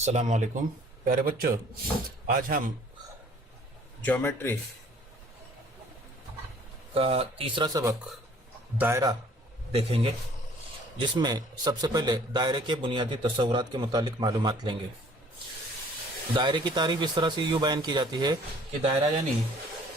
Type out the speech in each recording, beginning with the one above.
अस्सलाम वालेकुम प्यारे बच्चों। आज हम ज्योमेट्री का तीसरा सबक दायरा देखेंगे, जिसमें सबसे पहले दायरे के बुनियादी तस्वुरात के मुतालिक मालूमात लेंगे। दायरे की तारीफ इस तरह से यूँ बयान की जाती है कि दायरा यानी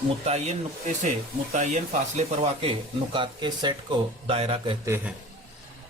मुतय्यन नुक्ते से मुतय्यन फासले पर वाक़े नुकात के सेट को दायरा कहते हैं।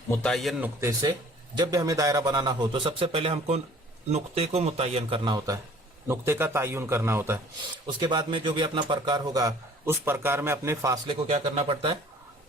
मुतय्यन नुक्ते से जब भी हमें दायरा बनाना हो तो सबसे पहले हमको नुक्ते को मुतय्यन करना होता है, नुक्ते का तयन करना होता है। उसके बाद में जो भी अपना प्रकार होगा उस प्रकार में अपने फासले को क्या करना पड़ता है,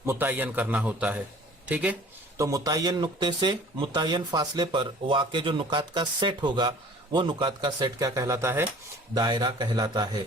मुतय्यन करना होता है। ठीक है, तो मुतय्यन नुक्ते से मुतय्यन फासले पर वाक़े जो नुकात का सेट होगा वो नुकात का सेट क्या कहलाता है, दायरा कहलाता है।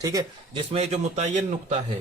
ठीक है, जिसमें जो मुतय्यन नुक्ता है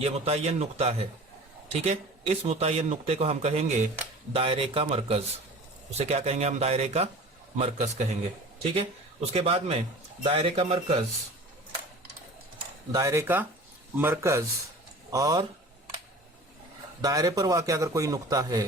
ये मुतय्यन नुक्ता है। ठीक है, इस मुतय्यन नुक्ते को हम कहेंगे दायरे का मरकज। उसे क्या कहेंगे हम, दायरे का मरकज कहेंगे। ठीक है, उसके बाद में दायरे का मरकज और दायरे पर वाक़ अगर कोई नुक्ता है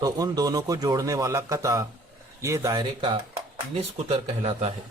तो उन दोनों को जोड़ने वाला कता ये दायरे का निस्कुतर कहलाता है।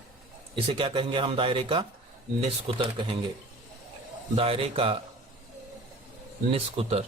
इसे क्या कहेंगे हम, दायरे का निस्कुतर कहेंगे। दायरे का निस्कुतर।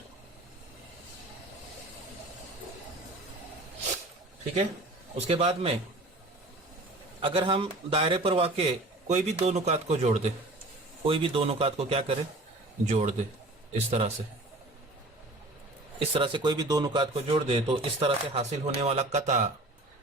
ठीक है, उसके बाद में अगर हम दायरे पर वाक़े कोई भी दो नुकात को जोड़ दे, कोई भी दो नुकात को क्या करें, जोड़ दे, इस तरह से कोई भी दो नुकात को जोड़ दे तो इस तरह से हासिल होने वाला कता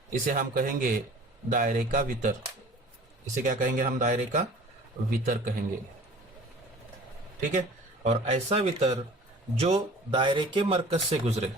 इसे हम कहेंगे दायरे का वितर। इसे क्या कहेंगे हम, दायरे का वितर कहेंगे। ठीक है, और ऐसा वितर जो दायरे के मरकज से गुजरे।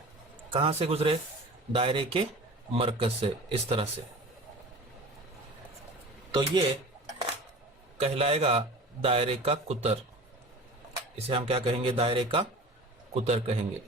कहाँ से गुजरे, दायरे के मरकज से, इस तरह से, तो ये कहलाएगा दायरे का कुतर। इसे हम क्या कहेंगे, दायरे का कुतर कहेंगे।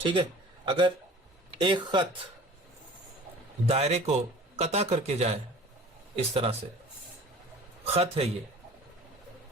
ठीक है, अगर एक खत दायरे को कता करके जाए, इस तरह से खत है ये,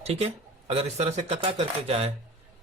ठीक है, अगर इस तरह से कता करके जाए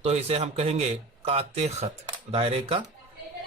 तो इसे हम कहेंगे काते खत। दायरे का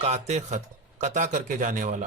काते खत, कता करके जाने वाला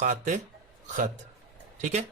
काते खत। ठीक है,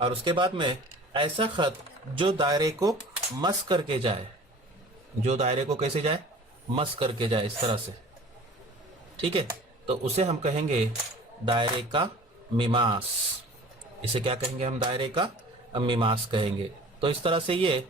और उसके बाद में ऐसा खत जो दायरे को मस करके जाए, जो दायरे को कैसे जाए, मस करके जाए, इस तरह से। ठीक है, तो उसे हम कहेंगे दायरे का मिमास। इसे क्या कहेंगे हम, दायरे का मिमास कहेंगे। तो इस तरह से ये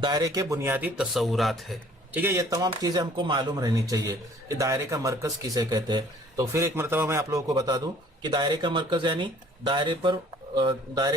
दायरे के बुनियादी तस्वुरात है। ठीक है, ये तमाम चीज़ें हमको मालूम रहनी चाहिए कि दायरे का मरकज किसे कहते हैं। तो फिर एक मरतबा मैं आप लोगों को बता दूं कि दायरे का मरकज यानी दायरे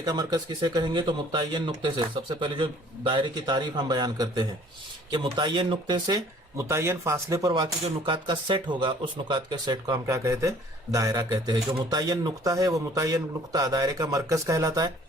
का मरकज किसे कहेंगे, तो मुतय्यन नुक्ते से। सबसे पहले जो दायरे की तारीफ हम बयान करते हैं कि मुतय्यन नुक्ते से मुतय्यन फासले पर वाक़ई जो नुकात का सेट होगा उस नुकात के सेट को हम क्या कहते हैं, दायरा कहते हैं। जो मुतय्यन नुक्ता है वो मुतय्यन नुक्ता दायरे का मरकज कहलाता है।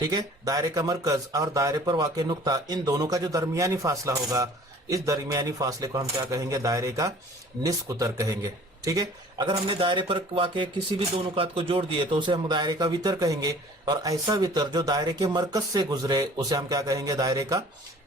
ठीक है, दायरे का मरकज और दायरे पर वाक़ई नुक्ता, इन दोनों का जो दरमियानी फासला होगा, इस दरमियानी फासले को हम क्या कहेंगे, दायरे का निस्कुतर कहेंगे। ठीक है, अगर हमने दायरे पर वाक़े किसी भी दो नुकात को जोड़ दिए तो उसे हम दायरे का वितर कहेंगे, और ऐसा वितर जो दायरे के मरकज से गुजरे उसे हम क्या कहेंगे, दायरे का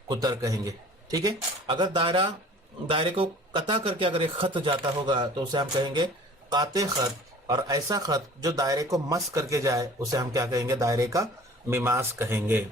कुतर कहेंगे। ठीक है, अगर दायरे को कता करके अगर एक खत जाता होगा तो उसे हम कहेंगे काते खत, और ऐसा खत जो दायरे को मस करके जाए उसे हम क्या कहेंगे, दायरे का मिमास कहेंगे।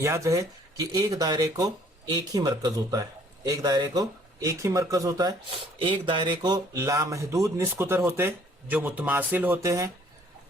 याद रहे कि एक दायरे को एक ही मरकज होता है, एक दायरे को एक ही मरकज होता है। एक दायरे को लामहदूद निस्कुतर होते हैं जो मुतमासिल होते हैं,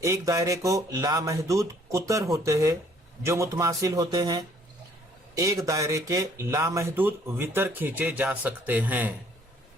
एक दायरे को लामहदूद कुतर होते हैं जो मुतमासिल होते हैं। एक दायरे के लामहदूद वितर खींचे जा सकते हैं।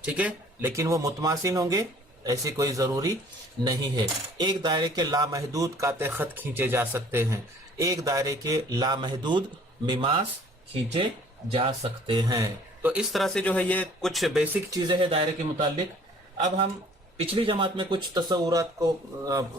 ठीक है, लेकिन वो मुतमासिल होंगे ऐसी कोई ज़रूरी नहीं है। एक दायरे के लामहदूद काते खत खींचे जा सकते हैं, एक दायरे के लामहदूद मिमास खींचे जा सकते हैं। तो इस तरह से जो है ये कुछ बेसिक चीज़ें हैं दायरे के मुतालिक। अब हम पिछली जमात में कुछ तस्वुरात को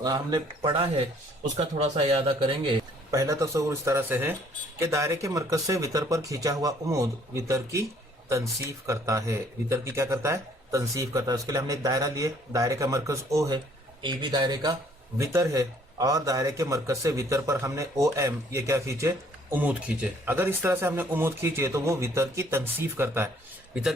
हमने पढ़ा है, उसका थोड़ा सा यादा करेंगे। पहला तस्वुर इस तरह से है कि दायरे के मरकज से वितर पर खींचा हुआ उमूद वितर की तनसीफ करता है। वितर की क्या करता है, तनसीफ करता है। उसके लिए हमने एक दायरा लिए, दायरे का मरकज ओ है, ए भी दायरे का वितर है, और दायरे के मरकज से वितर पर हमने ओ एम ये क्या खींचे, उमूद खींचे। अगर इस तरह से हमने उमूद खींचे तो वो वितर की तनसीफ करता है। वितर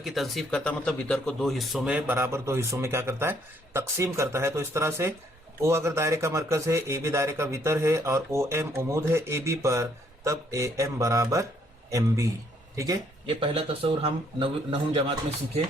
की तनसीफ करता मतलब वितर को दो हिस्सों में, बराबर दो हिस्सों में क्या करता है, तकसीम करता है। तो इस तरह से ओ अगर दायरे का मरकज है, ए बी दायरे का वितर है और ओ एम उमूद है ए बी पर, तब ए एम बराबर एम बी। ठीक है, ये पहला तस्वुर हम नहुम जमात में सीखे।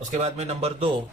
उसके बाद में नंबर 2,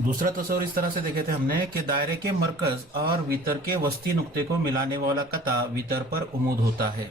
दूसरा तस्वुर इस तरह से देखे थे हमने कि दायरे के मरकज और वितर के वस्ती नुक्ते को मिलाने वाला कता वितर पर उमूद होता है।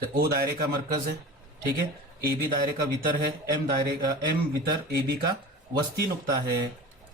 तो ओ दायरे का मरकज है, ठीक है, ए बी दायरे का वितर है, एम वितर ए बी का वस्ती नुक्ता है।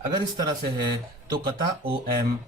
अगर इस तरह से है तो कता ओ एम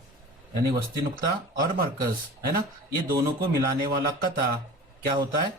यानी वस्ती नुक्ता और मरकज है ना, ये दोनों को मिलाने वाला कता क्या होता है,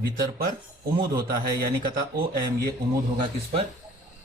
वितर पर उमूद होता है। यानी कता ओ एम ये उमूद होगा किस पर,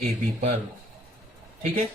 ए बी पर। ठीक है,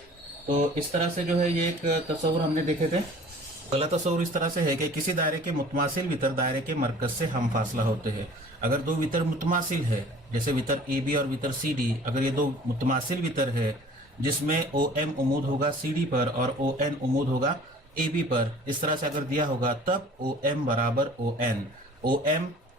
तो इस तरह से जो है ये एक तस्वुर हमने देखे थे। अगला तस्वुर इस तरह से है कि किसी दायरे के मुतमासिल वितर दायरे के मरकज से हम फासला होते हैं। अगर दो वितर मुतमासिल है, जैसे वितर ए बी और वितर सी डी, अगर ये दो मुतमासिल वितर है जिसमें ओ एम उमूद होगा सी डी पर और ओ एन उमूद होगा ए बी पर, इस तरह से अगर दिया होगा तब ओ एम बराबर ओ एन।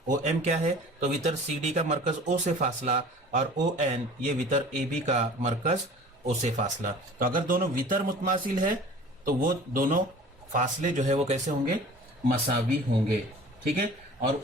ओ एम क्या है, तो वितर सी डी का मरकज ओ से फासला और ओ एन ये वितर ए बी का मरकज ओ से फासला। तो अगर दोनों वितर मुतमासिल है तो वो दोनों फासले जो है वो कैसे होंगे, मसावी होंगे। ठीक है, और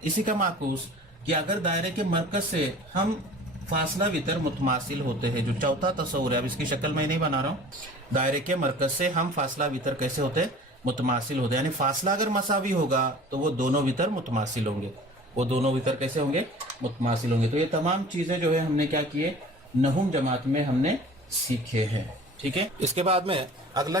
इसी का माकूस कि अगर दायरे के मरकज से हम फासला वितर मुतमासिल होते हैं, जो चौथा तस्वुर है, अब इसकी शक्ल मैं नहीं बना रहा हूँ, दायरे के मरकज से हम फासला वितर कैसे होते हैं, मुतमासिल होते हैं। यानी फासला अगर मसावी होगा तो वो दोनों वितर मुतमासिल होंगे, वो दोनों वितर कैसे होंगे, मुतमासिल होंगे। तो ये तमाम चीजें जो है हमने क्या किए, नहुम जमात में हमने सीखे हैं। ठीक है, इसके बाद में अगला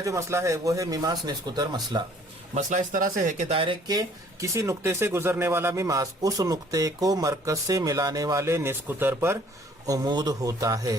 जो मसला है वो है मिमास निस्कुतर मसला। मसला इस तरह से है कि दायरे के किसी नुक्ते से गुजरने वाला मिमास उस नुक्ते को मरकज से मिलाने वाले निस्कुतर पर उमूद होता है।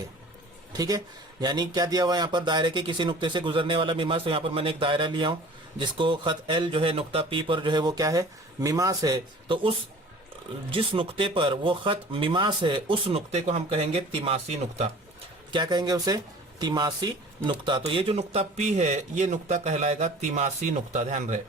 ठीक है, यानी क्या दिया हुआ यहाँ पर, दायरे के किसी नुक्ते से गुजरने वाला मिमास। तो यहाँ पर मैंने एक दायरा लिया हूँ जिसको खत एल जो है नुक्ता पी पर जो है वो क्या है, मिमास है। तो उस जिस नुक्ते पर वो खत मिमास है उस नुक्ते को हम कहेंगे तिमासी नुक्ता। क्या कहेंगे उसे, तिमासी नुक्ता। तो ये जो नुक्ता पी है ये नुक्ता कहलाएगा तिमासी नुक्ता, ध्यान रहे,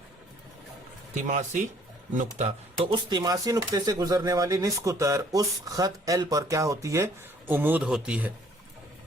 तिमासी नुक्ता। तो उस तिमासी नुक्ते से गुजरने वाली निस्कुतर उस खत एल पर क्या होती है, उमूद होती है।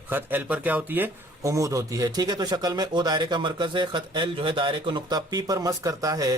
खत एल पर क्या होती है, उमूद होती है। ठीक है, तो शक्ल में ओ दायरे का मरकज है, खत एल जो है दायरे को नुक्ता पी पर मस करता है,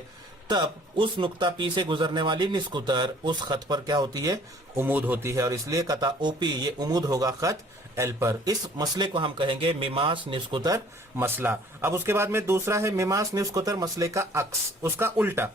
तब उस नुक्ता पी से गुजरने वाली निस्कुतर उस खत पर क्या होती है, उमूद होती है। और इसलिए कता ओ पी ये उमूद होगा खत एल पर। इस मसले को हम कहेंगे मिमास निस्कुतर मसला। अब उसके बाद में दूसरा है मिमास निस्कुतर मसले का अक्स, उसका उल्टा।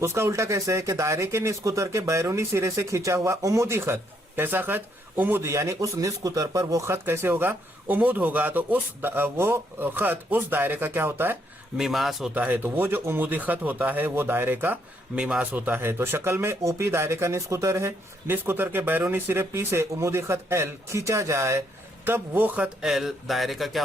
उसका उल्टा कैसे है कि दायरे के निस्कुतर के बैरूनी सिरे से खींचा हुआ उमूदी खत, कैसा खत, उमूदी, यानी उस निस्कुतर पर वो खत कैसे होगा, उमूद होगा। तो वो खत उस दायरे का क्या होता है, मिमास होता है। तो वो जो उमूदी खत होता है वो दायरे का मिमास होता है। तो शक्ल में ओपी दायरे का निस्कुतर है, निस्कुतर के बैरूनी सिरे पी से उमूदी खत एल खींचा जाए तब वो खत एल दायरे का क्या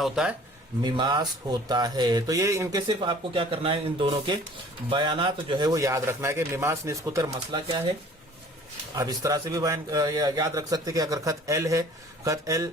होता है, मिमास होता है। तो ये इनके सिर्फ आपको क्या करना है, इन दोनों के बयानात जो है वो याद रखना है कि मिमास निस्कुतर मसला क्या है। आप इस तरह से भी बयान याद रख सकते हैं कि अगर खत एल है, खत एल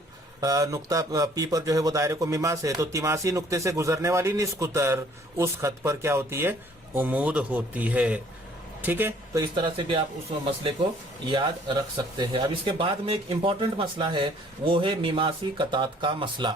नुक्ता पी पर जो है वो दायरे को मिमास है, तो तिमासी नुक्ते से गुजरने वाली निस्कुतर उस खत पर क्या होती है, उमूद होती है। ठीक है, तो इस तरह से भी आप उस मसले को याद रख सकते हैं। अब इसके बाद में एक इम्पॉर्टेंट मसला है, वो है मिमासी कतात का मसला।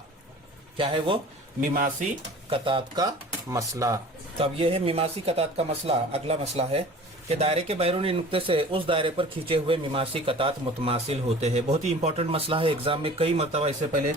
क्या है वो, मिमासी कतात का मसला। तो अब ये है मिमासी कतात का मसला। अगला मसला है कि दायरे के बैरूनी नुक्ते से उस दायरे पर खींचे हुए मिमासी कतात मुतमासिल होते हैं। बहुत ही इंपॉर्टेंट मसला है, एग्जाम में कई मरतबा इससे पहले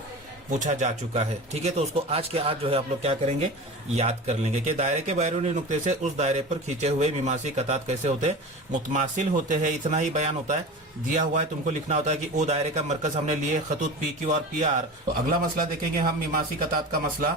पूछा जा चुका है। ठीक है, तो उसको आज के आज जो है आप लोग क्या करेंगे, याद कर लेंगे कि दायरे के बैरूनी नुक्ते से उस दायरे पर खींचे हुए मिमासी कतात कैसे होते हैं, मुतमासिल होते हैं। इतना ही बयान होता है, दिया हुआ है, तुमको लिखना होता है कि ओ दायरे का मरकज हमने लिए खतूत पी क्यू और पी आर। तो अगला मसला देखेंगे हम मिमासी कतात का मसला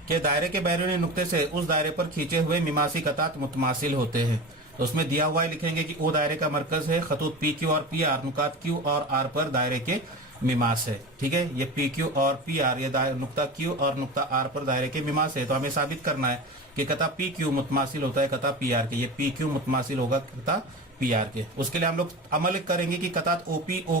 कि दायरे के बैरूनी नुक्ते से उस दायरे पर खींचे हुए मिमासी कतात मुतमासिल होते हैं। तो उसमें दिया हुआ है, लिखेंगे कि ओ दायरे का मरकज है खतूत पी क्यू और पी आर, नुकात क्यू और आर पर दायरे के मिमास है। ठीक है, ये पी क्यू और पी आर, ये नुक्ता क्यू और नुक्ता आर पर दायरे के मिमास है। तो हमें साबित करना है कि कता पी क्यू मुतमासिल होता है कता पी आर के, ये पी क्यू मुतमासिल होगा कता पी आर के। उसके लिए हम लोग अमल करेंगे कि कतात ओ पी ओ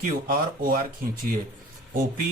क्यू और ओ आर खींचिए, ओ पी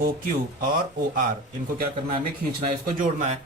ओ क्यू और ओ आर, इनको क्या करना है, हमें खींचना है, इसको जोड़ना है।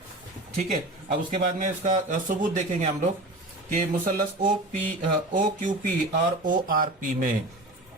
ठीक है, अब उसके बाद में इसका सबूत देखेंगे हम लोग कि मुसल्लस ओ क्यू पी और ओ आर पी में,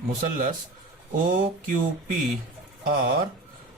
मुसल्लस ओ क्यू पी और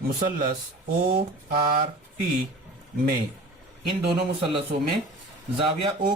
मुसल्लस ओ आर पी में इन दोनों मुसल्लसों में जाविया ओ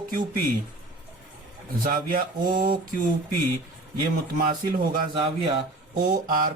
क्यू पी ये मुतमासिल होगा जाविया ओ आर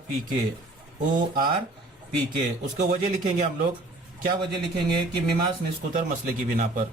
पी के। उसको वजह लिखेंगे हम लोग, क्या वजह लिखेंगे कि मिमास निस्कुतर मसले की बिना पर,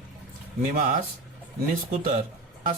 मिमास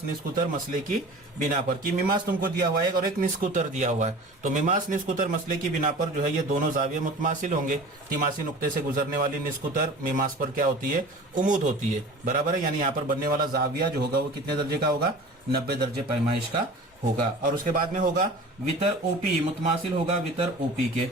निस्कुतर मसले की बिना पर, कि मिमास तुमको दिया हुआ है और एक निस्कुतर दिया हुआ है, तो मिमास निस्कुतर मसले की बिना पर जो है ये दोनों जाविया मुतमासिल होंगे। तिमासी नुक्ते से गुजरने वाली निस्कुतर मिमास पर क्या होती है, उमूद होती है, बराबर है। यानी यहाँ पर बनने वाला जाविया जो होगा वो कितने दर्जे का होगा, 90 दर्जे पैमाइश का होगा। और उसके बाद में होगा वितर ओपी, मुतमासिल होगा वितर ओपी के,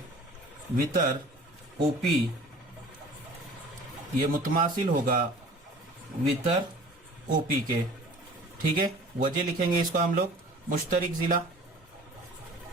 वितर ओपी ये मुतमासिल होगा वितर ओपी के, ठीक है। वजह लिखेंगे इसको हम लोग, मुश्तरिक जिला,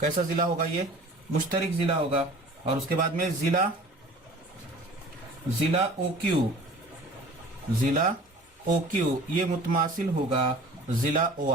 कैसा जिला होगा ये, मुश्तरिक जिला होगा। और उसके बाद में जिला ओ क्यू ये मुतमासिल होगा जिला ओ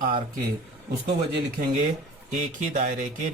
आर के, उसको वजह लिखेंगे एक ही दायरे के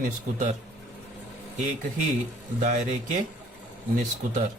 निस्कुतर,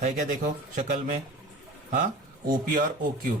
है क्या, देखो शक्ल में, हाँ, ओपी और ओ क्यू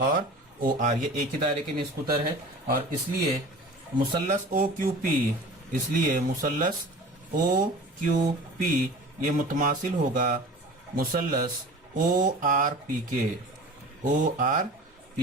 और ओ आर, ये एक ही दायरे के निस्कुतर है। और इसलिए मुसल्लस ओ क्यू पी ये मुतमासिल होगा मुसल्लस ओ आर पी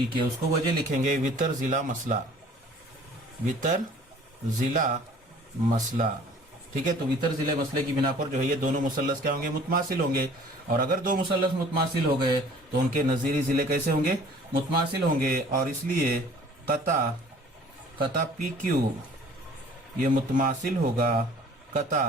के, उसको वजह लिखेंगे वितर जिला मसला, ठीक है। तो वितर जिले मसले की बिना पर जो है ये दोनों मुसल्लस क्या होंगे, मुतमासिल होंगे। और अगर दो मुसल्लस मुतमासिल हो गए तो उनके नज़ीरी ज़िले कैसे होंगे, मुतमासिल होंगे। और इसलिए कता पी क्यू ये मुतमासिल होगा कता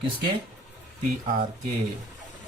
किसके, पी आर के,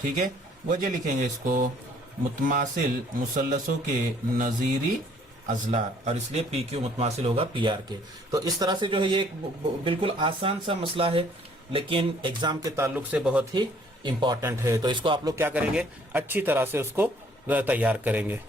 ठीक है। वजह लिखेंगे इसको मुतमासिल मुसल्लसों के नज़ीरी अजलार, और इसलिए पी क्यू मुतमासिल होगा पी आर के। तो इस तरह से जो है ये बिल्कुल आसान सा मसला है, लेकिन एग्जाम के ताल्लुक से बहुत ही इम्पोर्टेंट है। तो इसको आप लोग क्या करेंगे, अच्छी तरह से उसको तैयार करेंगे।